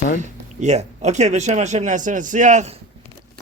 Son? Yeah. Okay, B'Shem Hashem Na'aseh Netzliach.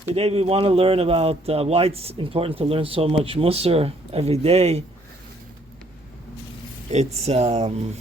Today we want to learn about why it's important to learn so much Mussar every day. It's the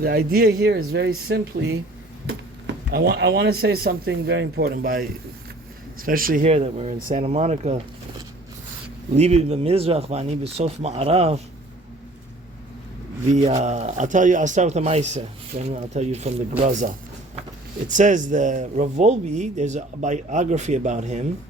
idea here is very simply. I want to say something very important especially here that we're in Santa Monica. Libi b'Mizrach v'ani b'Sof Ma'arav. I'll start with the Maisa, then I'll tell you from the Graza. It says the Rav Volbi, there's a biography about him,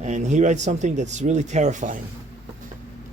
and he writes something that's really terrifying.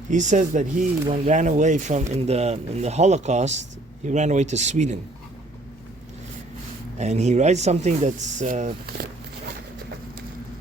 He says that when ran away in the Holocaust, he ran away to Sweden. And he writes something that's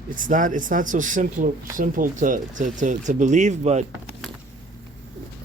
it's not so simple to believe, but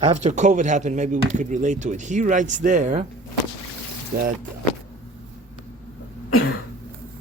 after COVID happened, maybe we could relate to it. He writes there that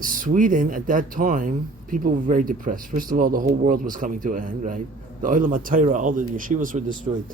Sweden, at that time, people were very depressed. First of all, the whole world was coming to an end, right? The Olam HaTorah, all the yeshivas were destroyed.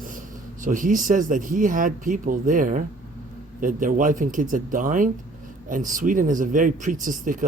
So he says that he had people there, that their wife and kids had died, and Sweden is a very priestistic,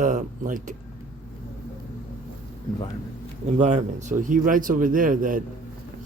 environment. So he writes over there that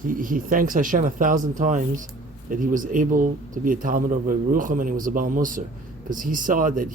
he thanks Hashem 1,000 times that he was able to be a Talmud of Yerucham and he was a Baal Musar, because he saw that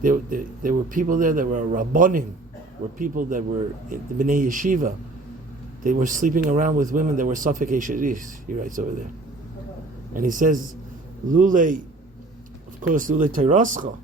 there were people there that were Rabbanim, were people that were the Bnei Yeshiva. They were sleeping around with women that were Safek Sherish, he writes over there. And he says, Lule, of course, Lule Teirascha,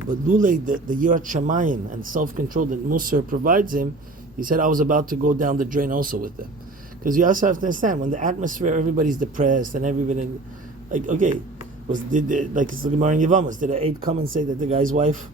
but Lule, the Yirat Shamayim and self-control that Mussar provides him, he said, I was about to go down the drain also with them. Because you also have to understand, when the atmosphere, everybody's depressed and everybody, like it's the Gemara in Yevamos, did an aide come and say that the guy's wife,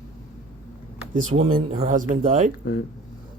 this woman, her husband died? Mm-hmm.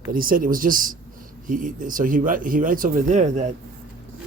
But he said it was just, he writes over there that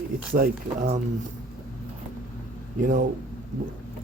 it's like,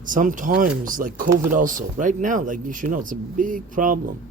sometimes, like COVID also, right now, like you should know, it's a big problem.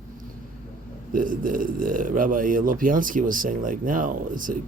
The Rabbi Lopiansky was saying, like now, it's like,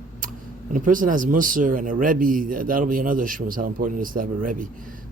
when a person has Mussar and a Rebbe, that'll be another shmuz, how important it is to have a Rebbe.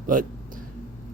But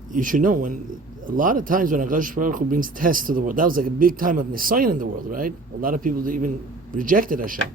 you should know, when a lot of times when HaKadosh Baruch Hu brings tests to the world, that was like a big time of Nisayan in the world, right? A lot of people even rejected Hashem.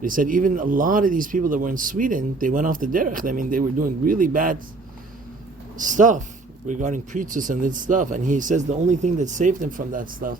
They said even a lot of these people that were in Sweden, they went off the derech. I mean, they were doing really bad stuff regarding preachers and this stuff. And he says the only thing that saved them from that stuff,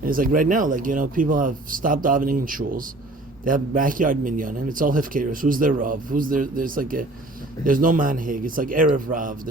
and it's like right now, people have stopped davening in shuls. They have backyard minyanim. It's all hefkeros. Who's their rav? There's no manhig. It's like erev rav.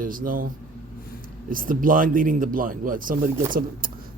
It's the blind leading the blind. What? Somebody gets up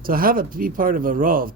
to be part of a rav.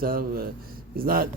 He's not.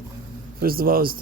First of all, is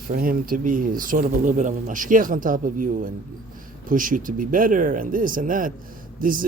for him to be sort of a little bit of a mashkiach on top of you and push you to be better and this and that. This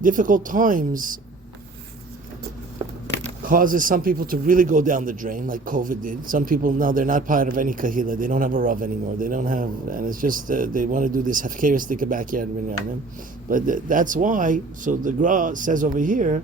difficult times causes some people to really go down the drain, like COVID did. Some people now they're not part of any kahila. They don't have a rav anymore. They don't have, and it's just they want to do this hefkeristic backyard minyanim. But that's why. So the Gra says over here,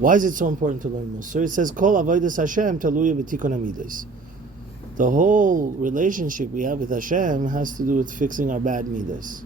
why is it so important to learn Mussar? It says kol avodas Hashem taluya b'tikun hamidos. The whole relationship we have with Hashem has to do with fixing our bad midas,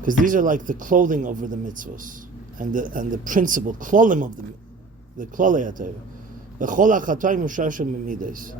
because these are like the clothing over the mitzvos. And the principle, klolim of the klolei HaTorah. The chol hachatayim ushashim b'midos.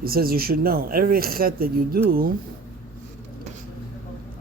He says you should know every chet that you do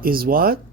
is what?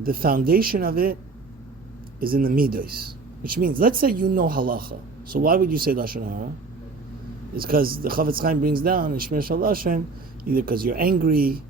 The foundation of it is in the midos. Which means, let's say you know halacha. So why would you say lashon hara? It's because the Chavetz Chaim brings down in Shmir Shal Lashon, either because you're angry,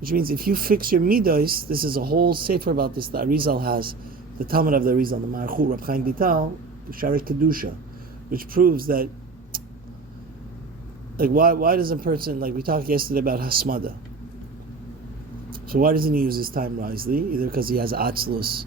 which means if you fix your midos, this is a whole sefer about this. The Arizal has. The Talmud of the Arizal, the Marchu, Rab Chaim Vital, Sharet Kedusha, which proves that, like, why does a person, like we talked yesterday about Hasmada, so why doesn't he use his time wisely? Either because he has Atzlus.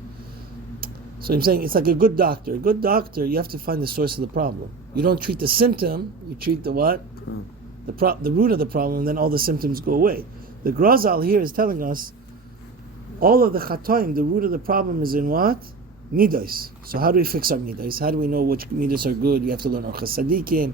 So I'm saying it's like a good doctor. A good doctor, you have to find the source of the problem. You don't treat the symptom, you treat the what? The root of the problem, and then all the symptoms go away. The Grazal here is telling us all of the chatoim, the root of the problem is in what? Midos. So how do we fix our midos? How do we know which midos are good? You have to learn Orchos Tzadikim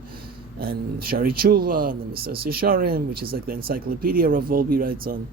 and Shari Tshuva and the Misas Yesharim, which is like the encyclopedia Rav Volbi writes on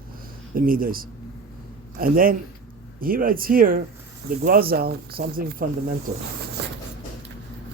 the midos. And then he writes here, the Glazal, something fundamental.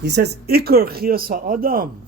He says, Ikur chiyos ha'adam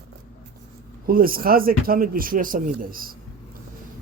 hu leschazek tamid b'shviyas hamidos.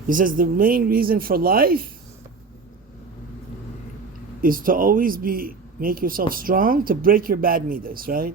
He says the main reason for life is to always make yourself strong, to break your bad midas, right?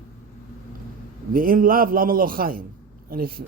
V'im lav lama lo chayim. And if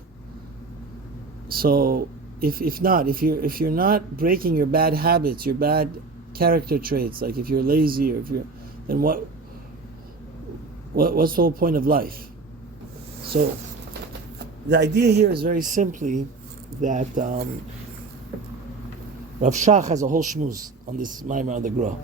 you're not breaking your bad habits, your bad character traits, like if you're lazy or then what's the whole point of life? So the idea here is very simply that Rav Shach has a whole shmuz on this Maimar of the Gra.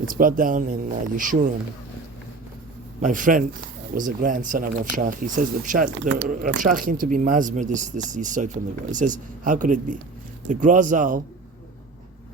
It's brought down in Yeshurun. My friend was a grandson of Rav Shach. He says Rav Shach came to be mazmer this yisod from the Gra. He says, how could it be? The Grazal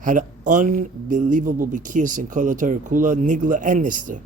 had an unbelievable bikiyas in Kol HaTorah Kula, Nigla and Nister.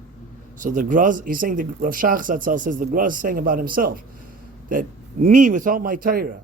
So he's saying, the Rav Shach Zatzal says, the Graz is saying about himself, that me, without my Torah,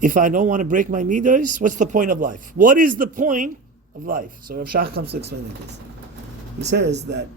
if I don't want to break my midos, what's the point of life? What is the point of life? So Rav Shach comes to explain this. He says that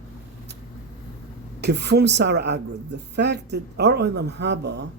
Kifum Sara Agra, the fact that our Olam Haba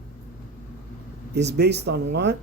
is based on what?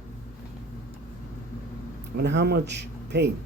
On how much pain.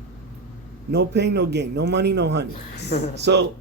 No pain, no gain. No money, no honey. So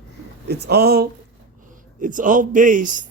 it's all based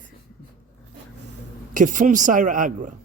Kifum Sara Agra.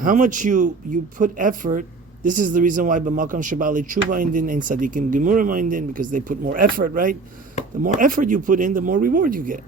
How much you put effort. This is the reason why b'makam shabali tshuva indin and tzadikim gemurim indin, because they put more effort, right? The more effort you put in, the more reward you get,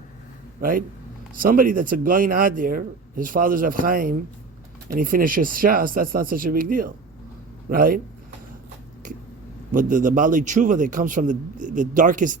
right? Somebody that's a goyin adir, his father's Rav Chaim, and he finishes Shas, that's not such a big deal, right? But the bali tshuva that comes from the darkest,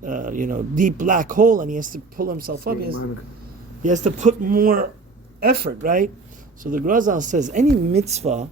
deep black hole, and he has to pull himself up. He has to put more effort, right? So the Grazal says any mitzvah,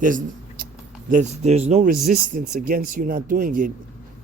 there's no resistance against you not doing it.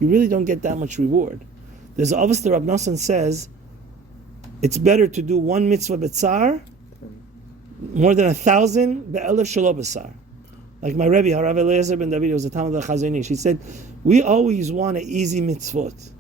You really don't get that much reward. There's obviously Rab Nosson says it's better to do one mitzvah b'tzar more than 1,000 be'elef shelo b'tzar. Like my Rebbe, Harav Eliezer ben David, was a Talmud of Chazon Ish. He said, we always want an easy mitzvot,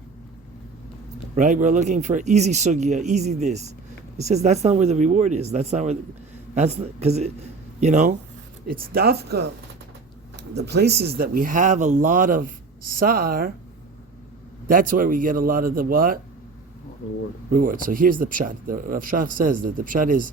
right? We're looking for easy sugya, easy this. He says that's not where the reward is. That's because it's dafka, the places that we have a lot of sar, that's where we get a lot of the what? Reward. So here's the pshat. The Rav Shach says that the pshat is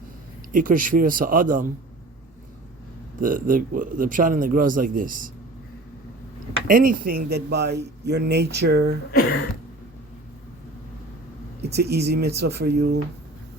Iker Shviras Ha'adam. The pshat in the Gra is like this. Anything that by your nature it's an easy mitzvah for you,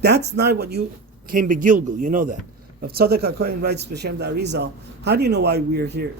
that's not what you came begilgul. You know that. Rav Tzadok HaKohen writes B'Shem D'Arizal, how do you know why we're here?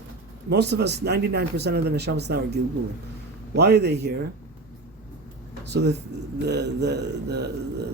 Most of us, 99% of the neshamas now are gilgulim. Why are they here? So the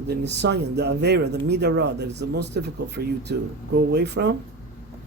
nisayon, the avera, the midara, that is the most difficult for you to go away from,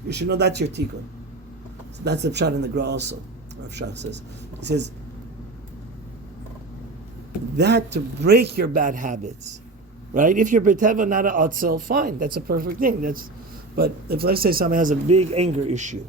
you should know that's your tikkun. So that's the pshat in the Gra also. Rav Shach says. He says that to break your bad habits, right? If you're beteva not a atzel, fine, that's a perfect thing. But if let's say somebody has a big anger issue,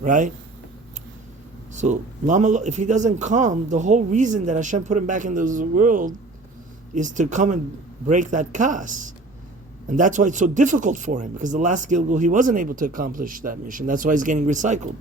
right? So if he doesn't come, the whole reason that Hashem put him back into this world is to come and break that kas. And that's why it's so difficult for him, because the last Gilgul he wasn't able to accomplish that mission. That's why he's getting recycled.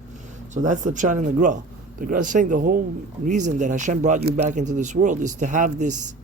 So that's the pshat in the Gra. The Gra is saying the whole reason that Hashem brought you back into this world is to have this,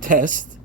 test.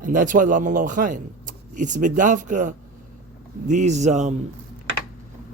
And that's why Lama Lo Chaim. It's bedavka these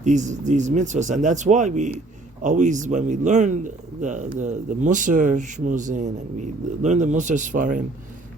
mitzvahs, and that's why we always, when we learn the Mussar Shmuzin and we learn the Mussar Sfarim,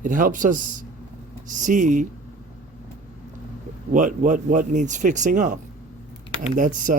it helps us see what needs fixing up, and that's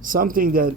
something that,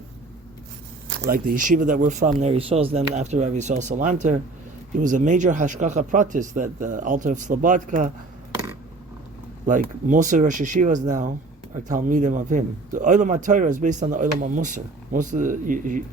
like the yeshiva that we're from, Ner Yisrael's, then after Rabbi Yisrael Salanter, it was a major hashkacha pratis that the Alter of Slobodka, like most of Rosh Yeshivas now, are Talmidim of him. The Olam HaTorah is based on the Olam HaMussar. Most of the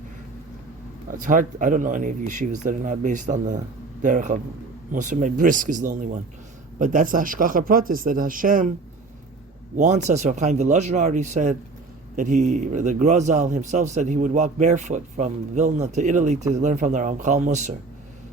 it's hard. I don't know any of yeshivas that are not based on the derech of Mussar. My Brisk is the only one, but that's the hashkacha pratis that Hashem wants us. Rav Chaim Velazher already said that the Grozal himself said he would walk barefoot from Vilna to Italy to learn from the Ramchal Mussar.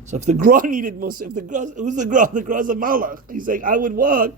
So if the Gra needed Mussar, who's the Gra? The Gra's a Malach. He's saying, I would walk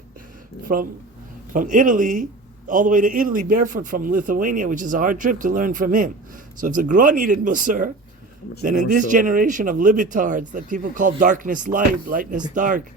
from Italy all the way to Italy barefoot from Lithuania, which is a hard trip, to learn from him. So if the Gra needed Mussar, then in this generation of libitards that people call darkness light, lightness dark,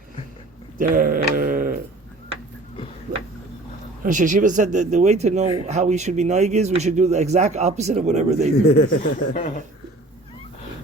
they're... Rosh Hashiva said that the way to know how we should be naig is we should do the exact opposite of whatever they do.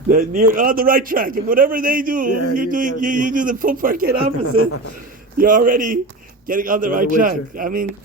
You're on the right track, and whatever they do, you do the full parquet opposite. You're already getting on the right track. I mean,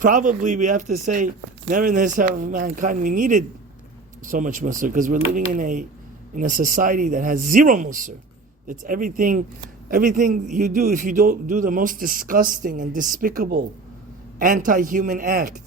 probably we have to say, never in the history of mankind we needed so much mussar, because we're living in a society that has zero mussar. It's everything you do. If you don't do the most disgusting and despicable anti-human act,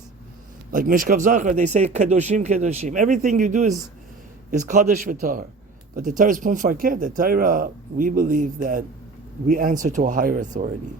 like Mishkav Zachar, they say kadoshim kadoshim. Everything you do is kadosh v'tar. But the Torah is pum farket. The Torah, we believe that we answer to a higher authority,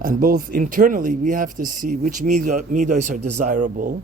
and both internally we have to see which midos are desirable,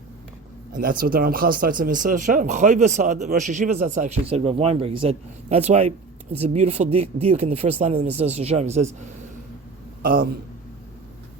and that's what the Ramchal starts in Mesilas Yesharim. Rosh Hashiva, that's actually said Rav Weinberg. He said that's why it's a beautiful diuk in the first line of the Mesilas Yesharim.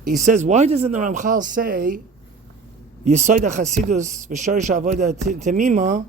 He says, why doesn't the Ramchal say Yisoid HaChasidus v'Shorish HaAvoda Temima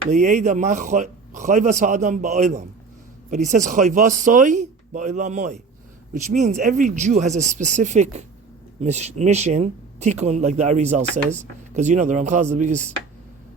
leYeda ma Chayvas HaAdam ba'olam? But he says Chayvasoi ba'olamoi, which means every Jew has a specific mission, tikkun, like the Arizal says, because the Ramchal is the biggest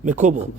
mekubal.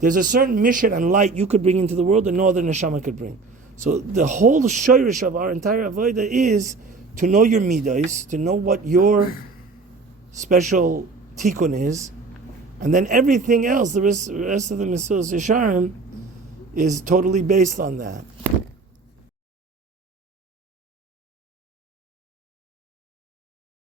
There's a certain mission and light you could bring into the world that no other neshama could bring. So the whole shorish of our entire avodah is to know your midos, to know what your special tikkun is, and then everything else, the rest of the Mesilas Yesharim, is totally based on that.